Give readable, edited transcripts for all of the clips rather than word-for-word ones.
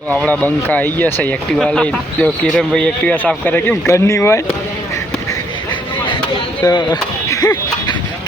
તો આપણા બંકા આવી ગયા છે એક્ટિવા લઈ. જો કિરણભાઈ એક્ટિવા સાફ કરે કેમ ઘરની હોય. તો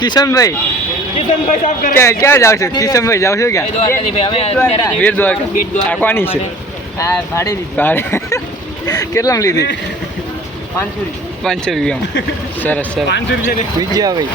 કિશનભાઈ ક્યાં જાવ છો? કિશનભાઈ જાવ છો ક્યાં? બેટ દ્વારકા આપવાની છે. કેટલામાં લીધી? 500 રૂપિયામાં. સરસ સરસ. 500 રૂપિયા વિજયા ભાઈ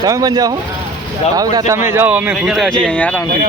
તમે પણ જાઓ? આવતા તમે જાઓ, અમે ભૂતા છીએ અહીંયા આરામથી.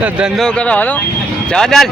તો ધંધો કરો હાલો જા ચાલ.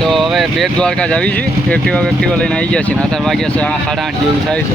તો હવે બેટ દ્વારકા જ આવી છીએ. એક્ટિવા લઈને આવી ગયા છીએ. અત્યારે વાગ્યા છે 8:30 જેવું થાય છે.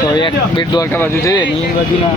તો એક બેટ દ્વારકા બાજુ જઈએ ને એ બાજુના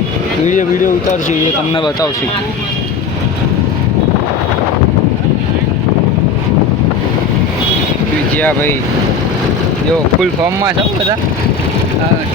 વિડીયો ઉતારશું, એ તમને બતાવશું. વિજયા ભાઈ જો ફૂલ ફોર્મમાં છો બધા.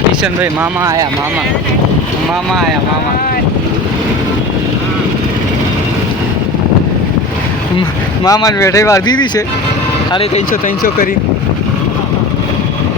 કિશનભાઈ મામા આવ્યા, મામા આવ્યા. મામાને બેઠે વાર દીધી છે ખાલી 300 કરી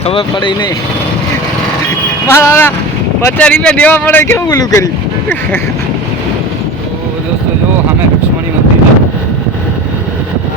ખબર પડે નહીં. મારા 50 રૂપિયા દેવા પડે કેવું બોલું કરી. તો દોસ્તો જો અમે લક્ષ્મણી મંદિર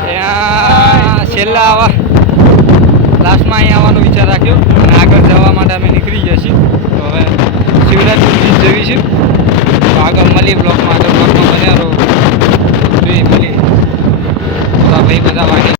ત્યાં છેલ્લા આવા લાસ્ટમાં અહીંયા આવવાનો વિચાર રાખ્યો અને આગળ જવા માટે અમે નીકળી ગયા છીએ. તો હવે શિવરાજપુર બીચ જવી છે. તો આગળ મળીએ બ્લોકમાં બન્યા રહો. જોઈએ મળીએ. ભાઈ બધા વાહે છે.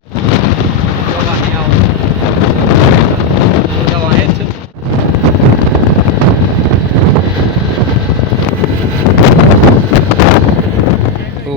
તો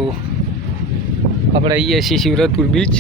આપણે આવીએ છીએ શિવરાજપુર બીચ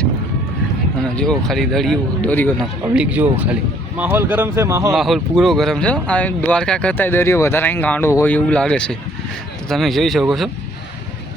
અને જો ખાલી દરિયોના પબ્લિક જો ખાલી માહોલ ગરમ છે. માહોલ પૂરો ગરમ છે. આ દ્વારકા કરતાં દરિયો વધારે અહીં ગાંડો હોય એવું લાગે છે. તો તમે જોઈ શકો છો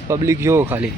પબ્લિક જુઓ ખાલી.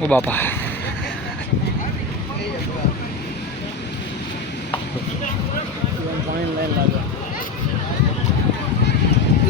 ઓ બાપા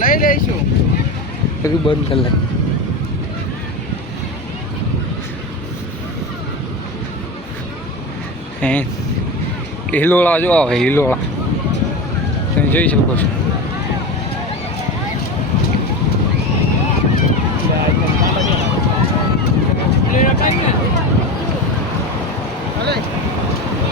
લઈ લઈશું બધું બંધ કરી લે. હે હિલોળા જો આવે હિલોળા તમે જોઈ શકો છો.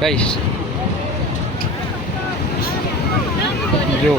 ગાઈસ જો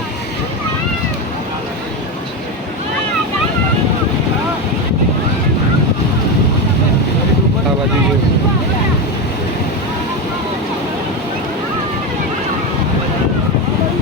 આ બાજુ જો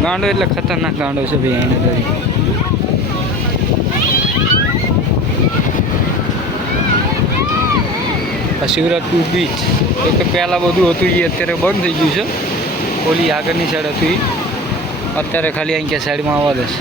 ગાંડો એટલે ખતરનાક ગાંડો છે ભાઈ એને દરી. આ શિવરાજપુર બીચ તો કે પહેલાં બધું હતું એ અત્યારે બંધ થઈ ગયું છે. ઓલી આગળની સાઈડ હતું એ અત્યારે ખાલી અહીં ક્યાં સાઈડમાં આવવા દે છે.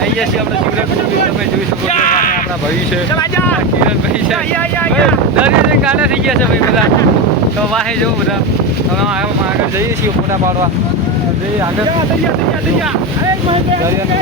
આવી ગયા છીએ આપણે શિવરાજપુર બીચ. તમે જોઈ શકો છો આપણા ભાઈ છે કિરણભાઈ છે. દરિયો ગાડા થઈ ગયા છે ભાઈ બધા. તો વાહે જવું બધા. હવે આગળ જઈએ છીએ ફોટા પાડવા. જઈએ આગળ દરિયાનું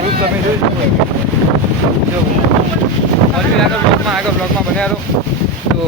રૂપ તમે જોઈ શકો જો. આગળ બ્લોકમાં બન્યા રહો. તો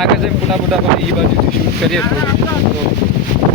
આગળ જઈને ફોટા પાડી એ બાજુથી શૂટ કરીએ થોડું. તો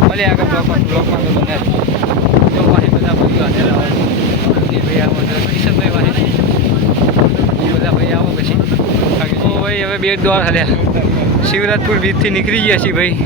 મળીએ આગળ બ્લોકમાં તો બન્યા જો વાહી બધા ભાઈઓ હાજર આવે. ભાઈ આવો કિશનભાઈ વાહી એ બધા ભાઈ આવો પછી. તો ભાઈ હવે બેટ દ્વાર હાલ્યા શિવરાજપુર બીચથી નીકળી ગયા છીએ ભાઈ.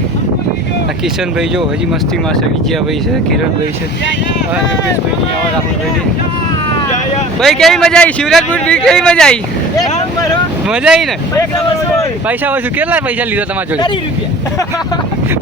આ કિશનભાઈ જો હજી મસ્તીમાં છે. વિજયાભાઈ છે, કિરણભાઈ છે, યોગેશભાઈની આવા રાહુલભાઈ. ભાઈ કેવી મજા આવી શિવરાજપુર બીચ? કેવી મજા આવી? મજા આવી ને? પૈસા વસૂલ કેટલા પૈસા લીધા તમારા જોડે?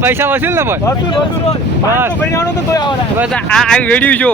પૈસા વસૂલ ને બસ આ વેડ્યું જો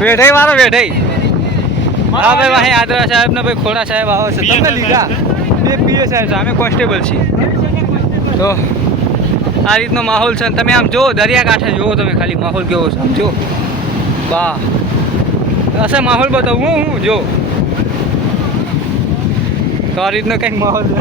વેઢાઈ વાળો વેઢાઈ. હા ભાઈ વાહે આદરા સાહેબ ને ભાઈ ખોડા સાહેબ આવે છે. તમે લીધા બે પીએ સાહેબ છે, અમે કોન્સ્ટેબલ છીએ. તો આ રીતનો માહોલ છે. તમે આમ જો દરિયાકાંઠે જુઓ તમે ખાલી માહોલ કેવો છે આમ જો. વાહ હશે માહોલ બતાવું હું જો. તો આ રીતનો કંઈક માહોલ છે.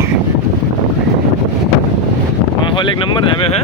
માહોલ એક નંબર છે. હે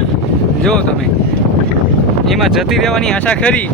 જો તમે એમાં જતી રહેવાની આશા ખરી.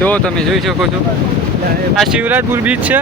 જો તમે જોઈ શકો છો આ શિવરાજપુર બીચ છે.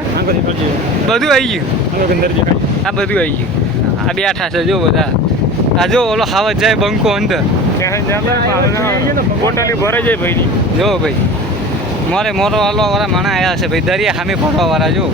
બધું આવી ગયું. આ બધું આવી ગયું. આ બેઠા છે જો બધા. આ જો ઓલો હાવત જાય બંકો અંદર. ટોટલી ભરાઈ જાય ભાઈની. જો ભાઈ મારે મોટો હાલવા વાળા માણા આવ્યા છે ભાઈ, દરિયા સામે ફરવા વાળા જો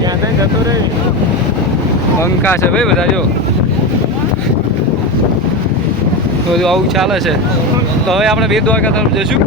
ત્યાં તઈ જતો રહે. બંકા છે ભાઈ બધા જો. તો જો આવું ચાલે છે. તો હવે આપણે બેટ દ્વારકા તરફ જઈશું.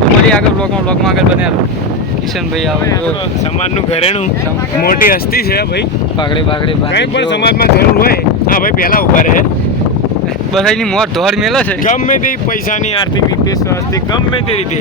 તો મળીએ આગળ બ્લોગમાં આગળ બન્યા. કિશનભાઈ આવે જો સમાજનું ઘરેણું મોટી હસ્તી છે ભાઈ. પાઘડી કઈ પણ બાંધી સમાજમાં જરૂર હોય હા ભાઈ પહેલા ઉભા રહે. બધાની મોર ધોર મેલે છે. ગમે તે પૈસાની આર્થિક રીતે સ્વાસ્થિક ગમે તે રીતે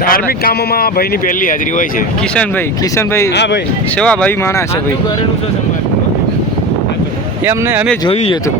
ધાર્મિક કામોમાં આ ભાઈની પહેલી હાજરી હોય છે. કિશનભાઈ હા ભાઈ. સેવાભાવી માણસ છે ભાઈ. ઘરેણું છે સમાજનું. એમને અમે જોયું હતું.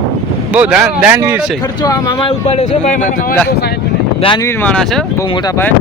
બહુ દાનવીર છે. ખર્ચો આ મામા ઉપાડે છે ભાઈ. મારા મામા તો સાહેબ ને. દાનવીર માણસ છે બહુ મોટા પાયે.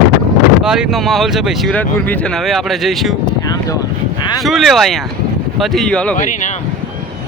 તો આ રીતનો માહોલ છે ભાઈ શિવરાજપુર બીચ. અને હવે આપણે જઈશું આમ જવાનું. શું લેવા અહીંયા પતી ગયું હાલો ભાઈ.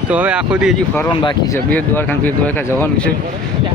તો હવે આખો દી હજી ફરવાનું બાકી છે. બેટ દ્વારકા જવાનું છે.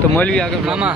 તો મળીએ આગળ. મામા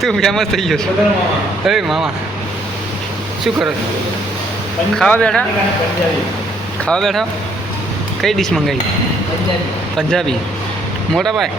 તું ફેમસ થઈ ગયો છે. હવે મામા શું કરો છો? ખાવા બેઠા કઈ ડીશ મંગાવી? પંજાબી. મોટા ભાઈ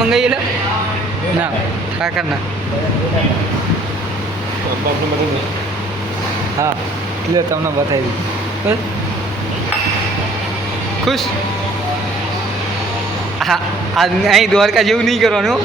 મંગાવી એટલે ના ઠાકર ના. હા એટલે તમને બતાવી દીધું. ખુશ? હા અહીં દ્વારકા જેવું નહીં કરવાનું.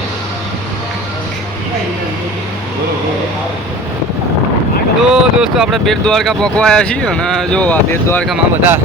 તો દોસ્તો આપણે બેટ દ્વારકા પહોંચવાયા છીએ. અને જો આ બેટ દ્વારકામાં બધા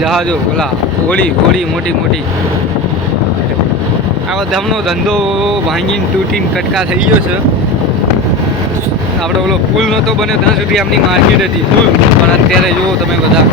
જહાજો ઓલા હોળી મોટી આ બધાનો ધંધો ભાંગીને તૂટીને કટકા થઈ ગયો છે. આપણે ઓલો પુલ નહોતો બન્યો ત્યાં સુધી આમની માર્કેટ હતી ફૂલ. પણ અત્યારે જુઓ તમે બધા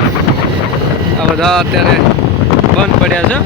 આ બધા અત્યારે બંધ પડ્યા છે.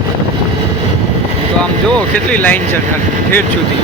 તો આમ જુઓ કેટલી લાઈન છે ઠેઠ સુધી.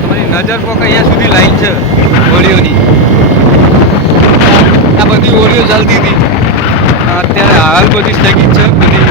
તમારી નજર પોક અહીંયા સુધી લાઈન છે હોળીઓની. આ બધી હોળીઓ ચાલતી હતી. અત્યારે હાલ બધી સ્થગિત છે, બધી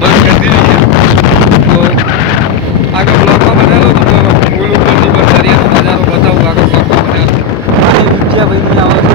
બંધ કરી દીધી છે. તો આગળ બ્લોકમાં બનેલો તો પુલ ઉપરથી પણ દરિયાનો નજારો બતાવું. આગળ બ્લોકમાં બનેલો વિદ્યાભાઈની આવે છે.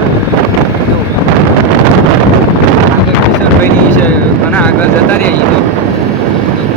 આગળ કિશનભાઈની છે. અને આગળ જતા રહ્યા તો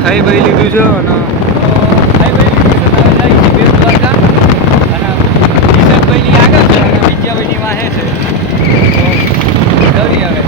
ખાઈ ભાઈ લીધું છે. અને બેટ દ્વારકા અને કિશનભાઈની આગળ છે અને વિદ્યાભાઈની વાહે છે. તો જવી હવે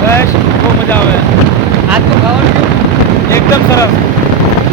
બસ બહુ મજા આવે. આજ તો ખાવાનું છે એકદમ સરસ.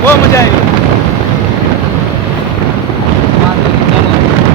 બહુ મજા આવી.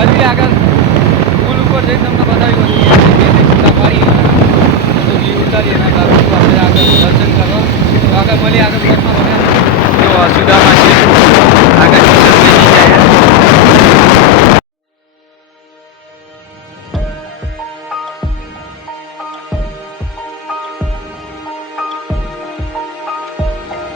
હજી આગળ પુલ ઉપર જઈને તમને બતાવ્યું પાડી ઉતારીએ આપણે આગળ દર્શન કરવા. તો આગળ મળીએ આગળ બ્લોકમાં બન્યા. જો સુદામા છે આગળ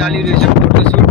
ચાલી રહ્યું છે ફોટોશૂટ.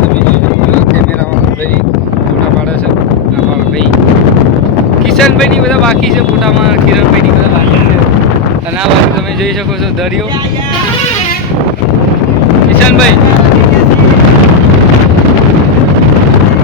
તમે જોજો કેમેરાવાળા ભાઈ ફોટા પાડે છે. અમારા ભાઈ કિશનભાઈની બધા બાકી છે ફોટામાં. કિરણભાઈની બધા બાકી છે. અને આ બાજુ તમે જોઈ શકો છો દરિયો. કિશનભાઈ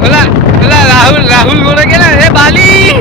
ઓલા રાહુલ ગોળે કે એ બાલી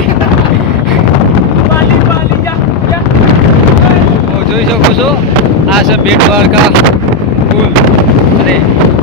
જોઈ શકો છો. આ છે બેટ દ્વારકા પુલ અને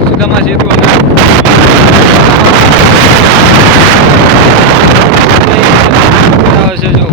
સુદામા સેતુ. અને છે જો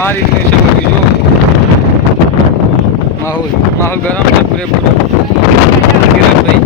આ રીતનું છે બધું. જો માહોલ ગરમ છે પૂરેપૂરો. કિરણભાઈ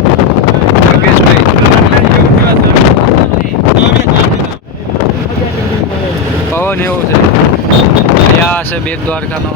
યોગેશભાઈ પવન એવો છે. આ છે બેટ દ્વારકાનો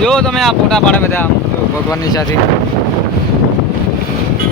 જો તમે આ ફોટા પાડે બધા આમ જો ભગવાનની સાથે.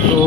તો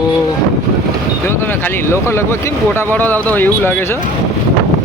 જો તમે ખાલી લોકો લગભગ કેમ ફોટા પાડવા આવતા હોય એવું લાગે છે.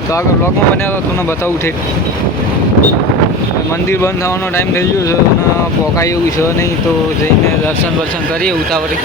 તો આગળ બ્લોગમાં બન્યા તો તમને બતાવું છે. મંદિર બંધ થવાનો ટાઈમ થઈ ગયો છે અને પોકાય એવું છે નહીં, તો જઈને દર્શન બર્શન કરીએ ઉતાવળે.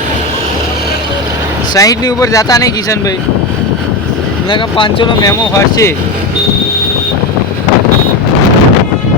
60ની ઉપર જતા નહીં કિશનભાઈ, એટલે 500નો મેમો ફાટશે.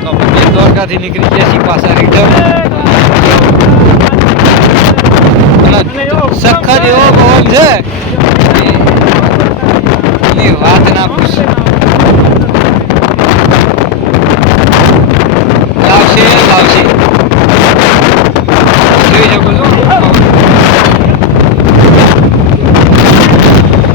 તો આપણે દ્વારકાથી નીકળી ગયા છીએ પાછા રિટર્ન. સખત એવો પવન છે એની વાત ના પૂછ. લાવશે જોઈ શકો છો.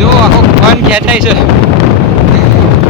જો આખો ફન ખેંચાય છે.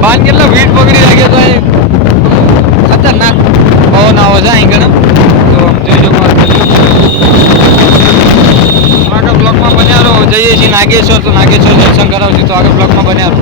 પાન કેટલો વીટ પકડી લાગ્યો તો એ ખતરનાક પવન આવો છે અહીં કને. તો જોઈ શકો આગળ બ્લોકમાં બન્યા રહો. જઈએ છીએ નાગેશ્વર, તો નાગેશ્વર દર્શન કરાવશું. તો આગળ બ્લોકમાં બન્યા રહો.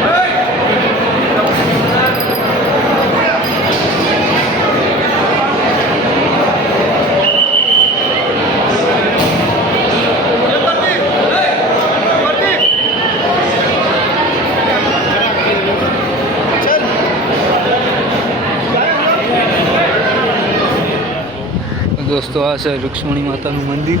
દોસ્તો આ છે રૂક્ષ્મણી માતાનું મંદિર.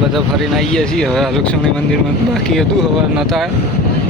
બધા ફરીને આવી ગયા છીએ. હવે આ રૂક્ષ્મણી મંદિરમાં બાકી હતું, હવે નહોતા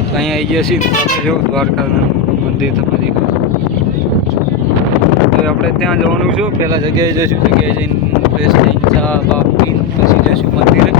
તો અહીંયા આવી ગયા છીએ. તમે જો દ્વારકાનું મંદિર તમે દેખો. તો આપણે ત્યાં જવાનું છું. પહેલાં જગ્યાએ જઈશું, જગ્યાએ જઈને ફ્રેશ થઈને ચા બા પીને પછી જઈશું મંદિરે.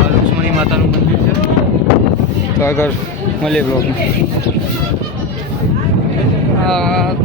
આ રૂક્ષ્મણી માતાનું મંદિર છે. તો આગળ મળીએ બ્લોગમાં.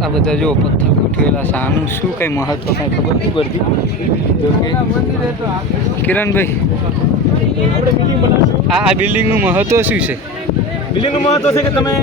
આ બધા જો પથ્થર ગોઠવેલા છે. આનું શું કંઈ મહત્વ કાંઈ ખબર નહીં પડતી. જો કે કિરણભાઈ, આ બિલ્ડિંગનું મહત્વ શું છે? બિલ્ડિંગનું મહત્વ છે કે તમે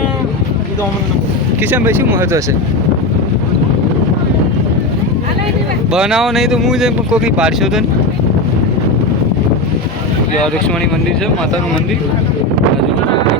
કિશનભાઈ શું મહત્વ છે? બનાવો નહીં તો હું જેમ કોઈ પાડશો તો નહીં. રૂક્ષ્મણી મંદિર છે, માતાનું મંદિર.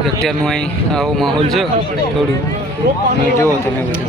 અત્યારનું અહીં આવો માહોલ છે થોડું. જુઓ તમે બધું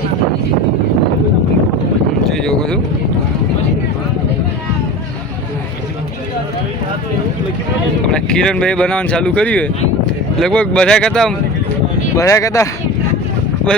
જોઈ જોવો છો. આપણે કિરણભાઈ બનાવવાનું ચાલુ કર્યું હોય. લગભગ બધા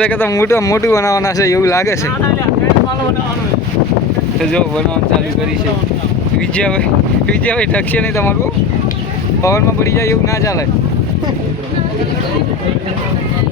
કરતાં મોટું બનાવવાના છે એવું લાગે છે. તો જો બનાવવાનું ચાલુ કરી છે. વિજયભાઈ ટકશે નહીં તમારું. પવનમાં પડી જાય એવું ના ચાલે.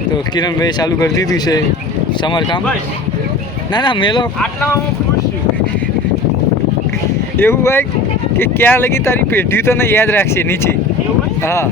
તો કિરણભાઈ ચાલુ કરી દીધું છે સમારકામ. ના મેલો એવું હોય કે ક્યાં લગી તારી પેઢી તને યાદ રાખશે નીચે. હા,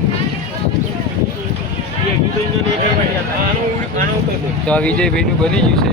તો આ વિજયભાઈનું બની ગયું છે.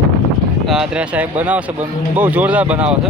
આદરા સાહેબ બનાવશે, બહુ જોરદાર બનાવો છે.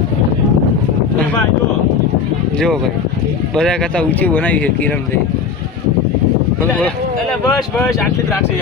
જુઓ ભાઈ, બધા કરતાં ઊંચી બનાવી છે કિરણભાઈ. બસ આટલી જ રાખશે.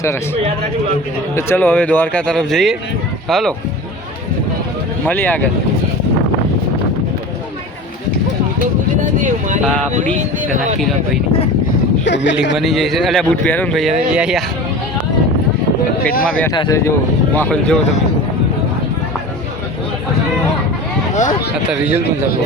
સરસ. તો ચલો હવે દ્વારકા તરફ જઈએ. હાલો મળીએ આગળ. હા, આપણી પેલા કિરણભાઈની બિલ્ડિંગ બની જાય છે. અલ્યા બૂટ પહેરો ને ભાઈ. હવે યા પેટમાં બેઠા છે. જો માહોલ જો તમે. અત્યારે રિઝલ્ટ પણ ચાલુ.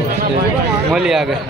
મળીએ આગળ.